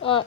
Uh,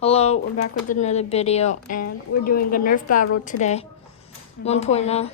Hello, we're back with another video, and we're doing a Nerf battle today, 1.0.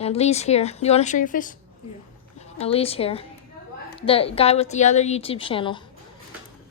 And Lee's here. Do you want to show your face? Yeah. And Lee's here. The guy with the other YouTube channel.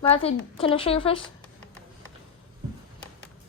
Matthew, can I show your face? Do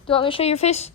you want me to show your face?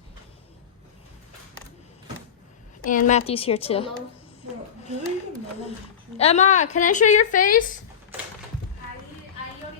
And Matthew's here too. Emma, can I show your face?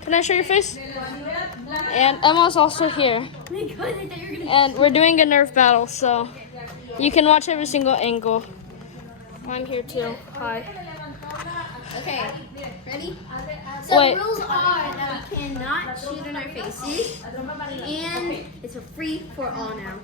Can I show your face? And Emma's also here. And we're doing a Nerf battle, so you can watch every single angle. I'm here too. Hi. Okay, ready? So Wait. the rules are that we cannot cheat on our faces, and it's a free for all now.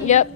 Yep.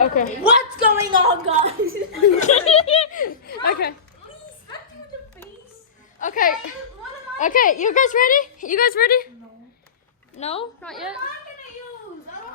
Okay. What's going on, guys? Okay. Okay. Okay, you guys ready? You guys ready? No, not yet.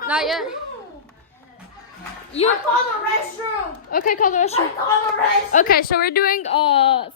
Not yet. You Call the restroom. okay? Call the restroom. Call the restroom. Okay, so we're doing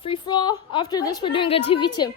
free for all. After this, we're doing a 2v2.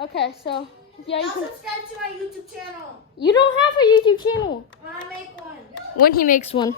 Okay, so yeah, you Now can. subscribe to my YouTube channel You don't have a YouTube channel. when I make one. When he makes one.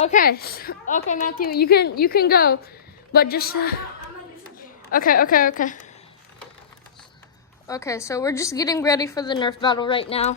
Okay. Okay, Matthew, you can go, but just. Okay. Okay, so we're just getting ready for the Nerf battle right now.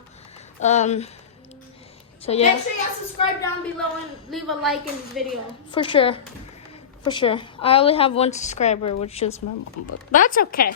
So yeah. Make sure you subscribe down below and leave a like in this video. For sure. I only have one subscriber, which is my mom, but that's okay.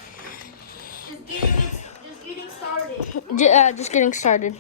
Just getting started. Just getting started.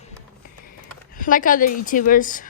Like other YouTubers.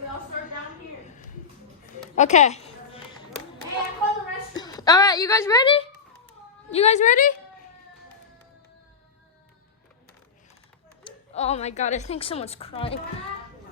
We all start down here. Okay. Hey, I call the restroom. All right, you guys ready? You guys ready? Oh my God, I think someone's crying.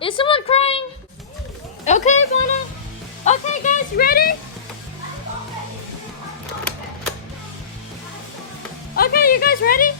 Is someone crying? Okay, Bono. Okay, guys, you ready? Okay, you guys ready?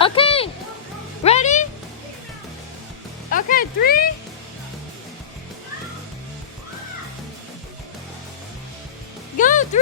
Okay, ready? Okay, 3. Go, 3,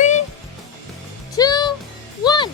2, 1.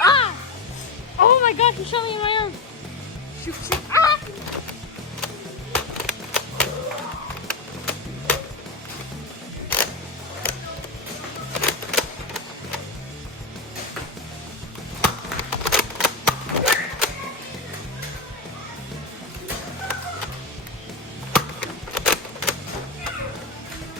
Ah! Oh my gosh, you shot me in my arm. Ah!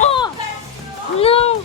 Oh! No!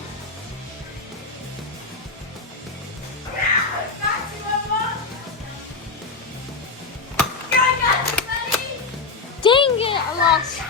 Dang it, I lost.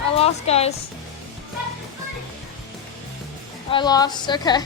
I lost, guys. I lost, okay.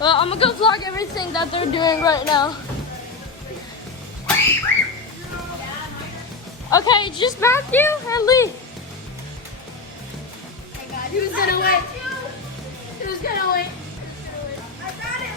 Well, I'm gonna go vlog everything that they're doing right now. Okay, just Matthew and Lee. Who's gonna win? Who's gonna win? I got it.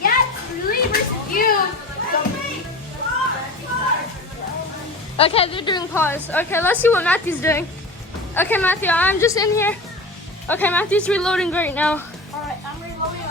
Yes, Lee versus you. Okay, they're doing pause. Okay, let's see what Matthew's doing. Okay, Matthew, I'm just in here. Okay, Matthew's reloading right now. Alright, I'm reloading.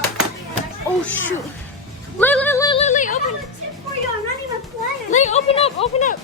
Oh, shoot. Lee, open. I have a tip for you. I'm not even playing. Lee, open up.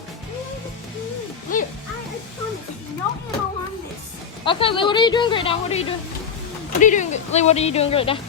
Lee. I promise. No ammo on this. Okay, Lee, what are you doing right now? Lee, what are you doing right now? So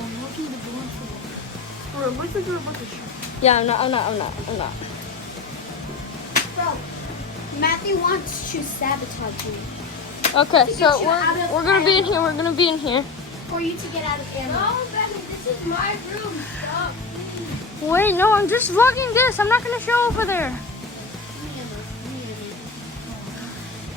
I'm looking to go into or it looks like you're about to shoot. Yeah, I'm not. Bro, Matthew wants to sabotage you. Okay, To so get you out of we're gonna be in ammo. here. We're gonna be in here. For you to get out of ammo. No, Benny, this is my room. Stop. Wait, no, I'm just vlogging this. I'm not gonna show over there.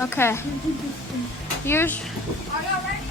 Okay. Here's. Are y'all ready?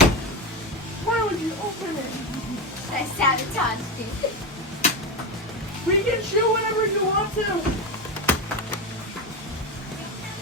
Why would you open it? I sabotaged you. We can shoot whenever you want to.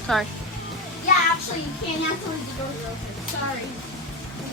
Sorry. Yeah, actually, you can't. You have to leave the doors open. Sorry.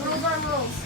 Rules are rules.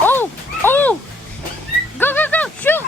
Oh! Oh! Go, go, go! Shoot!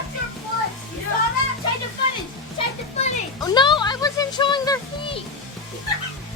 You saw that? Check the footage. Check the footage. Oh, no, I wasn't showing their feet.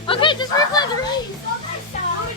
Okay, just replay the replay. You saw my stuff.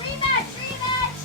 Rematch. Rematch.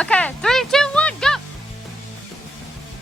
Okay, 3, 2, 1, go!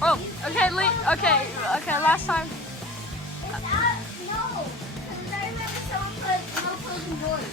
Oh, okay, okay, last time. Is that? No. Because I remember someone put no closing doors.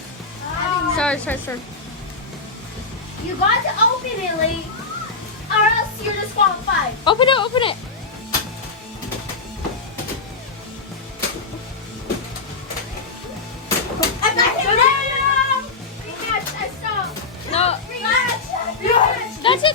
Sorry. You got to open it, Lee. Or else you're disqualified. Open it. I'm not here. No. Rematch. I saw. No, Rematch.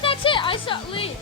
that's it. I saw Lee.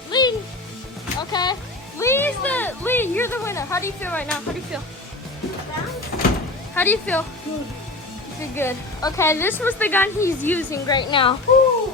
Okay. Lee, you're the winner. How do you feel right now? How do you feel? Good. Good. Okay, this was the gun he's using right now. Ooh.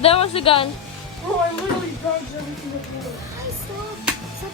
That was the gun. Bro, I literally dodged everything before. I saw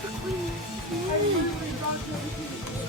the queen. I literally dodged everything before.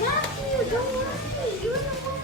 Matthew, don't worry. You're the one.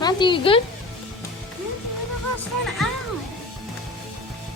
Matthew, you good? You're the last one out.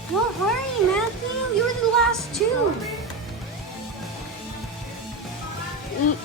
Don't worry, Matthew. You were the last two.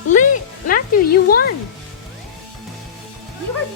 Lee, Matthew, you won. You were.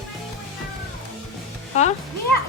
Huh? Yeah,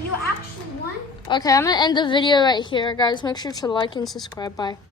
you actually won. Okay, I'm gonna end the video right here, guys. Make sure to like and subscribe. Bye.